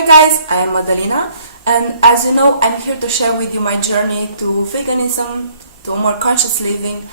Hi guys, I am Madalina, and as you know, I'm here to share with you my journey to veganism, to a more conscious living,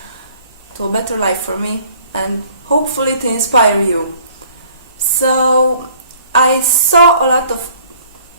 to a better life for me, and hopefully to inspire you. So, I saw a lot of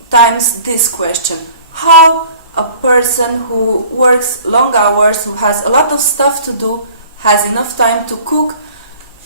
times this question: how a person who works long hours, who has a lot of stuff to do, has enough time to cook,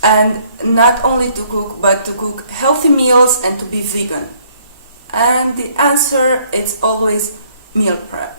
and not only to cook, but to cook healthy meals and to be vegan. And the answer is always meal prep.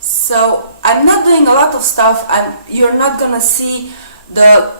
So I'm not doing a lot of stuff. You're not gonna see the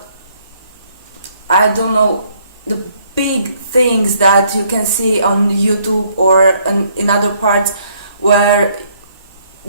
the big things that you can see on YouTube or in other parts where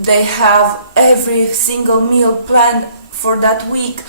they have every single meal planned for that week,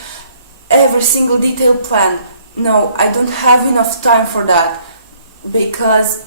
every single detail planned. No, I don't have enough time for that because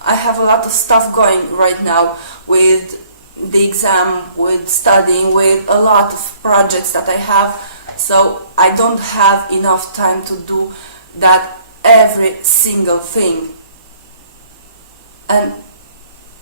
I have a lot of stuff going right now with the exam, with studying, with a lot of projects that I have. So I don't have enough time to do that every single thing. And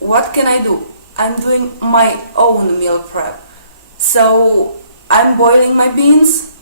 what can I do? I'm doing my own meal prep. So I'm boiling my beans,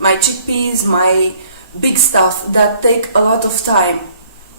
my chickpeas, my big stuff that take a lot of time.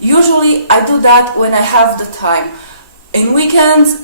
Usually I do that when I have the time. In weekends,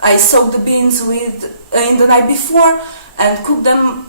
I soak the beans in the night before and cook them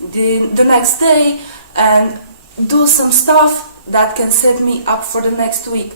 the next day and do some stuff that can set me up for the next week.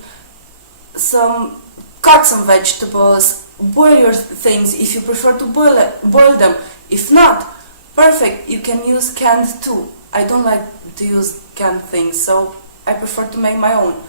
Cut some vegetables, boil your things if you prefer to boil them. If not, perfect, you can use canned too. I don't like to use canned things, so I prefer to make my own.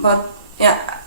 But yeah,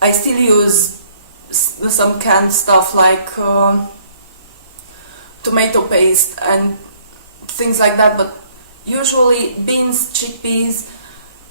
I still use some canned stuff like tomato paste and things like that, but usually beans, chickpeas,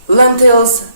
lentils,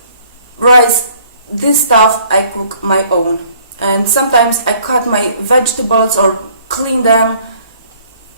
rice, this stuff I cook my own. And sometimes I cut my vegetables or clean them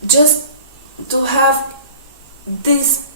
just to have this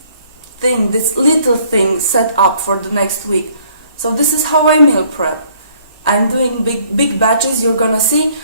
little thing set up for the next week. So this is how I meal prep. I'm doing big batches. You're gonna see.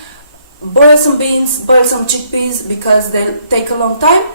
Boil some beans, boil some chickpeas because they take a long time,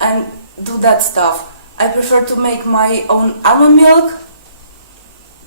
and do that stuff. I prefer to make my own almond milk.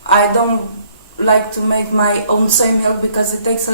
I don't like to make my own soy milk because it takes a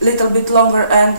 little bit longer, and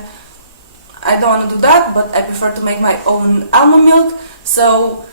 I don't want to do that, but I prefer to make my own almond milk. So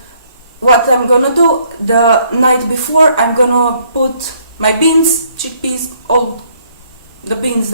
what I'm gonna do, the night before, I'm gonna put my beans, chickpeas, all the beans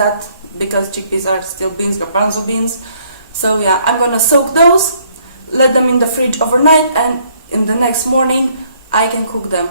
because chickpeas are still beans, garbanzo beans. So yeah, I'm gonna soak those, let them in the fridge overnight, and in the next morning I can cook them.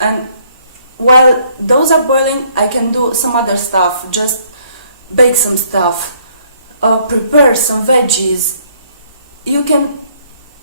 And while those are boiling, I can do some other stuff, just bake some stuff, prepare some veggies. You can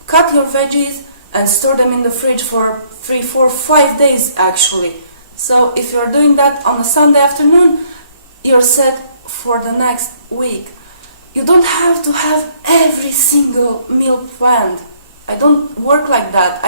cut your veggies and store them in the fridge for 3, 4, 5 days actually. So if you're doing that on a Sunday afternoon, you're set for the next week. You don't have to have every single meal planned. I don't work like that.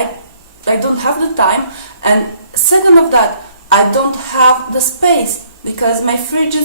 I don't have the time, and second of that, I don't have the space because my fridge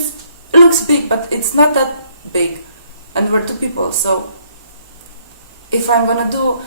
looks big, but it's not that big, and we're 2 people. So if I'm gonna do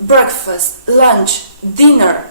breakfast, lunch, dinner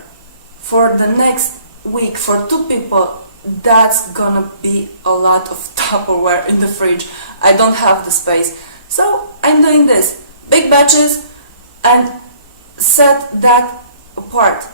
for the next week for 2 people, that's gonna be a lot of Tupperware in the fridge. I don't have the space. So I'm doing this, big batches, and set that apart.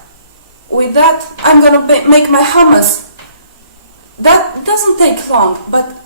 With that, I'm gonna make my hummus. That doesn't take long, but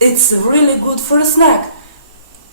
it's really good for a snack.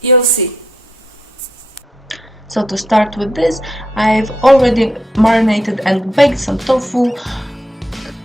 You'll see. So to start with this, I've already marinated and baked some tofu,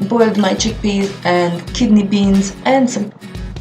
boiled my chickpeas and kidney beans and some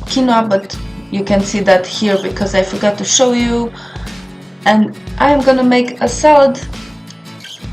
quinoa, but you can see that here because I forgot to show you. And I'm gonna make a salad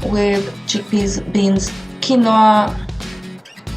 with chickpeas, beans, quinoa.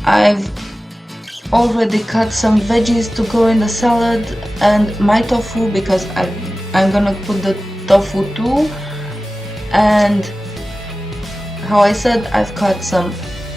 I've already cut some veggies to go in the salad and my tofu because I'm gonna put the tofu too. And how I said, I've cut some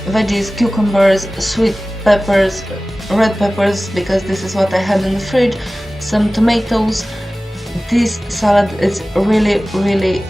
veggies, cucumbers, sweet peppers, red peppers, because this is what I had in the fridge, some tomatoes. This salad is really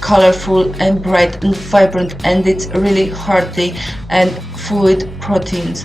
colorful and bright and vibrant, and it's really hearty and full with proteins.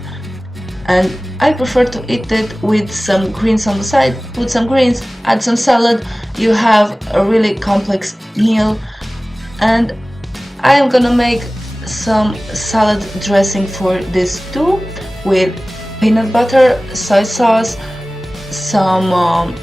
And I prefer to eat it with some greens on the side. Put some greens, add some salad, you have a really complex meal. And I am gonna make some salad dressing for this too, with peanut butter, soy sauce, some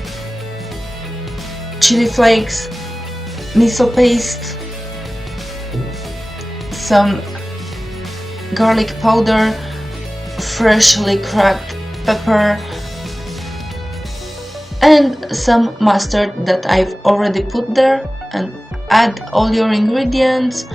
chili flakes, miso paste, some garlic powder, freshly cracked pepper, and some mustard that I've already put there. And add all your ingredients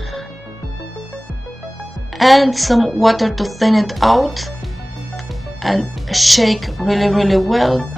and some water to thin it out, and shake really well.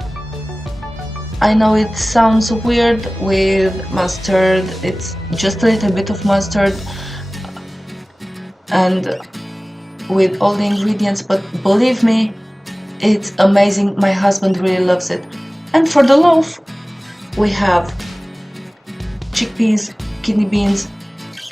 I know it sounds weird with mustard, it's just a little bit of mustard and with all the ingredients, but believe me, it's amazing. My husband really loves it. And for the loaf, we have chickpeas, kidney beans,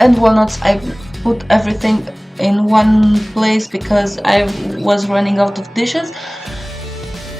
and walnuts. I put everything in one place because I was running out of dishes.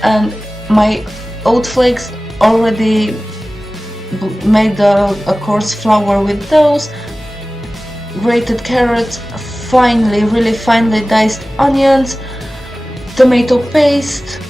And my oat flakes, already made a coarse flour with those, grated carrots, really finely diced onions, tomato paste,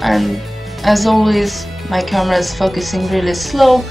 and as always my camera is focusing really slow,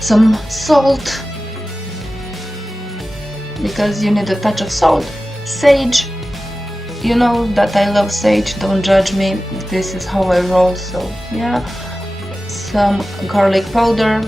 some salt because you need a touch of salt, sage, you know that I love sage, don't judge me, this is how I roll, so yeah, some garlic powder.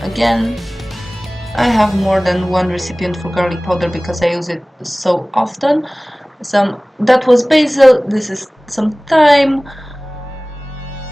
Again, I have more than one recipient for garlic powder because I use it so often. That was basil, this is some thyme,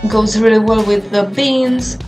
goes really well with the beans,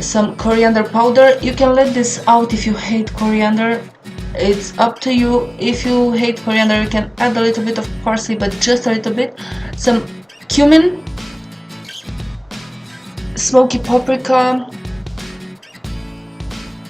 some coriander powder. You can let this out if you hate coriander, it's up to you. If you hate coriander, you can add a little bit of parsley, but just a little bit. Some cumin, smoky paprika,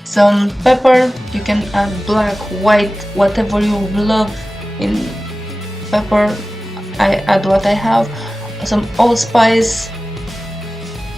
some pepper. You can add black, white, whatever you love in pepper. I add what I have. Some allspice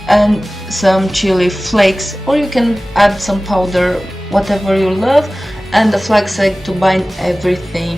and some chili flakes, or you can add some powder, whatever you love, and the flaxseed to bind everything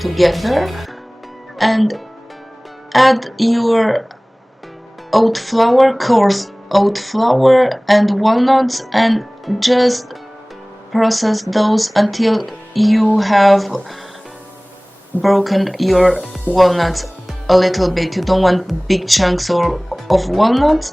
together. And add your oat flour, coarse oat flour, and walnuts, and just process those until you have broken your walnuts a little bit. You don't want big chunks of walnuts,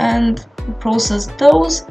and process those.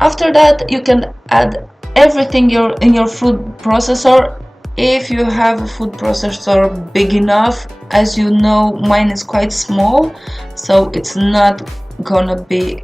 After that, you can add everything in your food processor. If you have a food processor big enough, as you know, mine is quite small, so it's not gonna be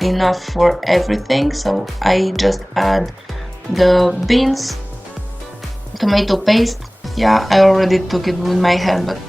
enough for everything. So I just add the beans, tomato paste. Yeah, I already took it with my hand, but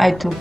I took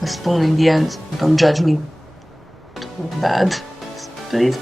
a spoon in the end. Don't judge me too bad, please.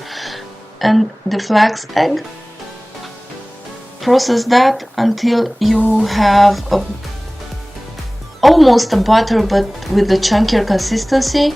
And the flax egg. Process that until you have almost a butter, but with a chunkier consistency,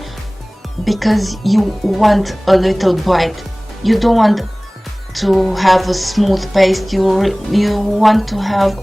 because you want a little bite. You don't want to have a smooth paste. You want to have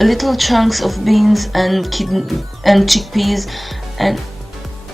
little chunks of beans and chickpeas and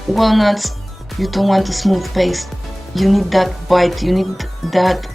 walnuts. You don't want a smooth paste. You need that bite. You need that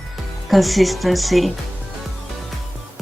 consistency.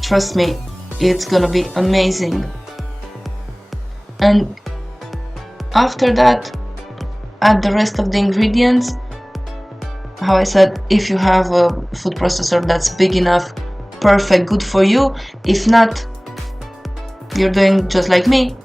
Trust me, it's gonna be amazing. And after that, add the rest of the ingredients. How I said, if you have a food processor that's big enough, perfect, good for you. If not, you're doing just like me,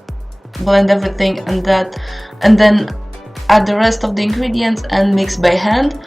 blend everything and then add the rest of the ingredients and mix by hand.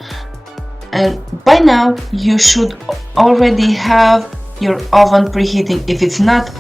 And by now you should already have your oven preheating. If it's not,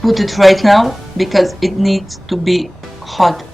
put it right now because it needs to be hot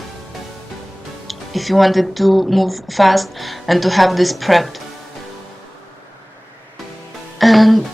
if you wanted to move fast and to have this prepped. And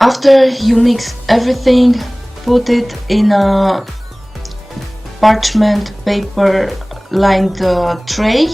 after you mix everything, put it in a parchment paper lined tray.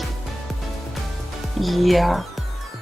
Yeah,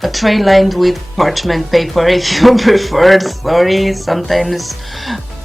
a tray lined with parchment paper if you prefer. Sorry, sometimes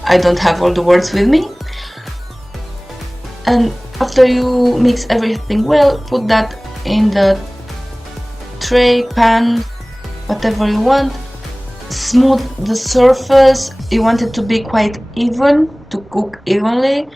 I don't have all the words with me. And after you mix everything well, put that in the tray, pan, whatever you want. Smooth the surface. You want it to be quite even, to cook evenly.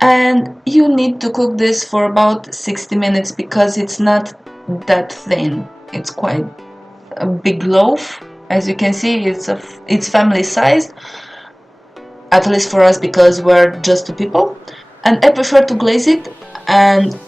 And you need to cook this for about 60 minutes because it's not that thin. It's quite a big loaf. As you can see, it's family sized, at least for us because we're just two people. And I prefer to glaze it, and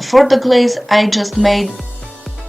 for the glaze I just made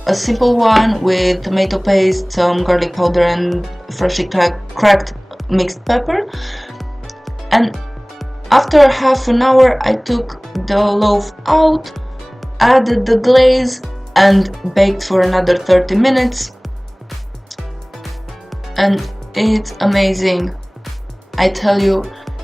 a simple one with tomato paste, some garlic powder and freshly cracked mixed pepper. And after half an hour I took the loaf out, added the glaze and baked for another 30 minutes. And it's amazing. I tell you,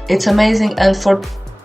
it's amazing. And for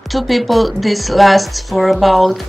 two people this lasts for about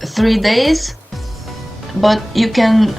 3 days, but you can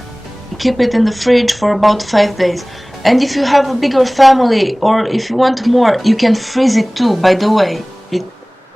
keep it in the fridge for about 5 days. And if you have a bigger family or if you want more, you can freeze it too, by the way. It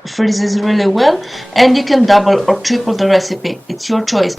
freezes really well, and you can double or triple the recipe. It's your choice.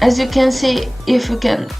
As you can see, if you can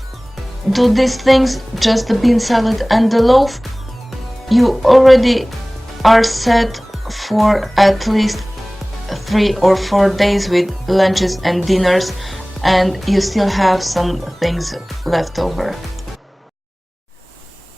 do these things, just the bean salad and the loaf, you already are set for at least 3 or 4 days with lunches and dinners, and you still have some things left over.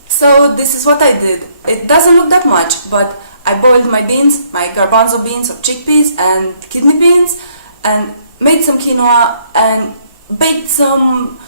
So this is what I did. It doesn't look that much, but I boiled my beans, my garbanzo beans or chickpeas and kidney beans, and made some quinoa and baked some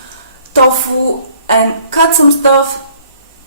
tofu and cut some stuff,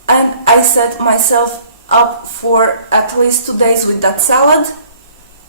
and I set myself up for at least 2 days with that salad,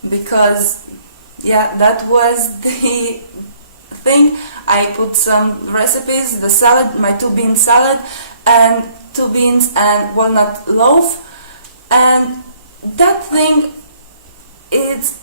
because yeah, that was the thing. I put some recipes, the salad, my 2-bean salad and 2 beans and walnut loaf, and that thing is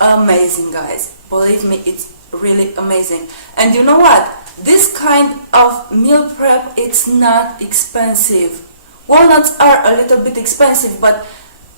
amazing, guys. Believe me, it's really amazing. And you know what? This kind of meal prep, it's not expensive. Walnuts are a little bit expensive, but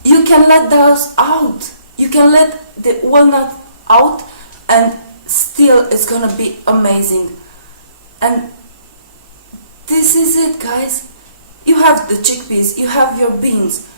you can let those out. You can let the walnut out and still it's gonna be amazing. And this is it, guys. You have the chickpeas, you have your beans.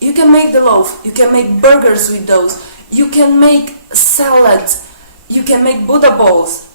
You can make the loaf, you can make burgers with those. You can make salads, you can make Buddha balls.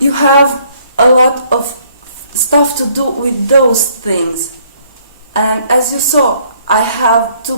You have a lot of stuff to do with those things. And as you saw, I have 2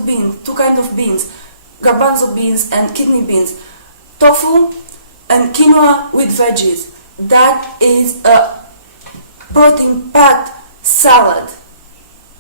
kind of beans, garbanzo beans and kidney beans, tofu and quinoa with veggies. That is a protein-packed salad.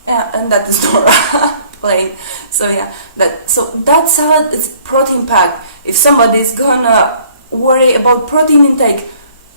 Yeah, and that is Nora plain. So yeah, that salad is protein-packed. If somebody is gonna worry about protein intake,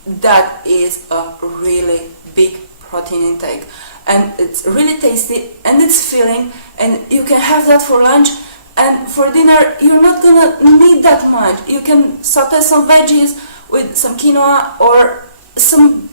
that is a really big protein intake. And it's really tasty and it's filling, and you can have that for lunch, and for dinner you're not gonna need that much. You can saute some veggies with some quinoa or some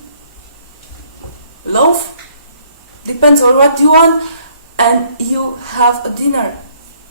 loaf, depends on what you want, and you have a dinner.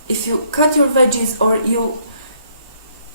If you cut your veggies or you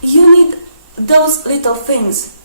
need those little things.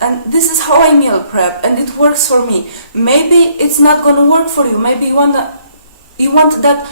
And this is how I meal prep, and it works for me. Maybe it's not gonna work for you. Maybe you want that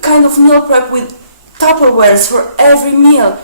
kind of meal prep with Tupperwares for every meal.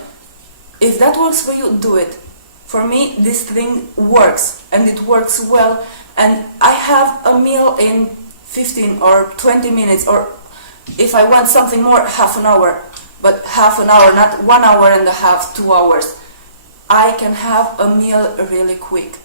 If that works for you, do it. For me, this thing works, and it works well. And I have a meal in 15 or 20 minutes, or if I want something more, half an hour. But half an hour, not 1 hour and a half, 2 hours. I can have a meal really quick.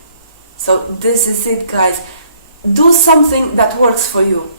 So this is it, guys. Do something that works for you.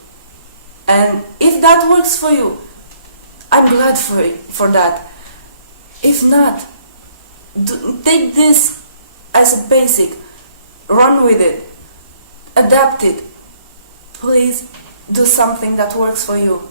And if that works for you, I'm glad for that. If not, take this as a basic, run with it, adapt it. Please do something that works for you.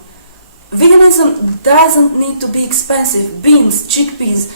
Veganism doesn't need to be expensive. Beans, chickpeas.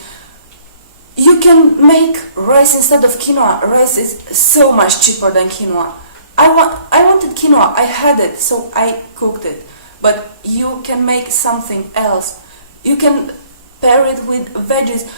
You can make rice instead of quinoa. Rice is so much cheaper than quinoa. I wanted quinoa, I had it, so I cooked it. But you can make something else. You can pair it with veggies.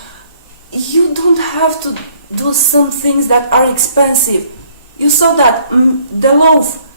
You don't have to do some things that are expensive. You saw that, the loaf,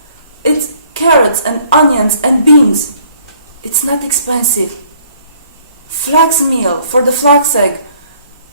it's carrots and onions and beans. It's not expensive. Flax meal for the flax egg,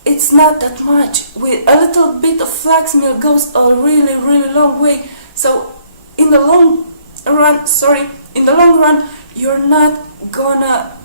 it's not that much. With a little bit of flax meal goes a really, really long way. So in the long run, you're not gonna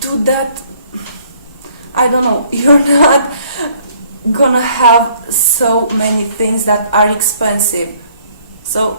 do that. I don't know, you're not gonna have so many things that are expensive. So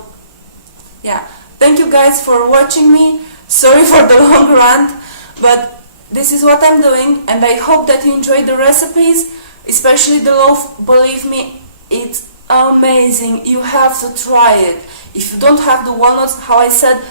yeah, thank you guys for watching me. Sorry for the long rant, but this is what I'm doing, and I hope that you enjoyed the recipes, especially the loaf. Believe me, it's amazing. You have to try it. If you don't have the walnuts, how I said,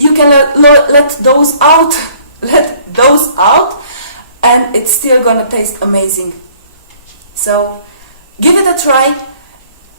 you can let those out, and it's still gonna taste amazing. So give it a try,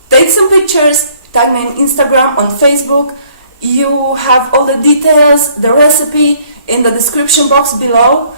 take some pictures, tag me on Instagram, on Facebook. You have all the details, the recipe in the description box below,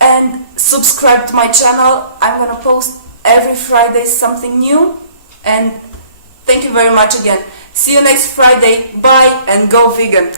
and subscribe to my channel. I'm gonna post every Friday something new, and thank you very much again. See you next Friday. Bye and go vegan.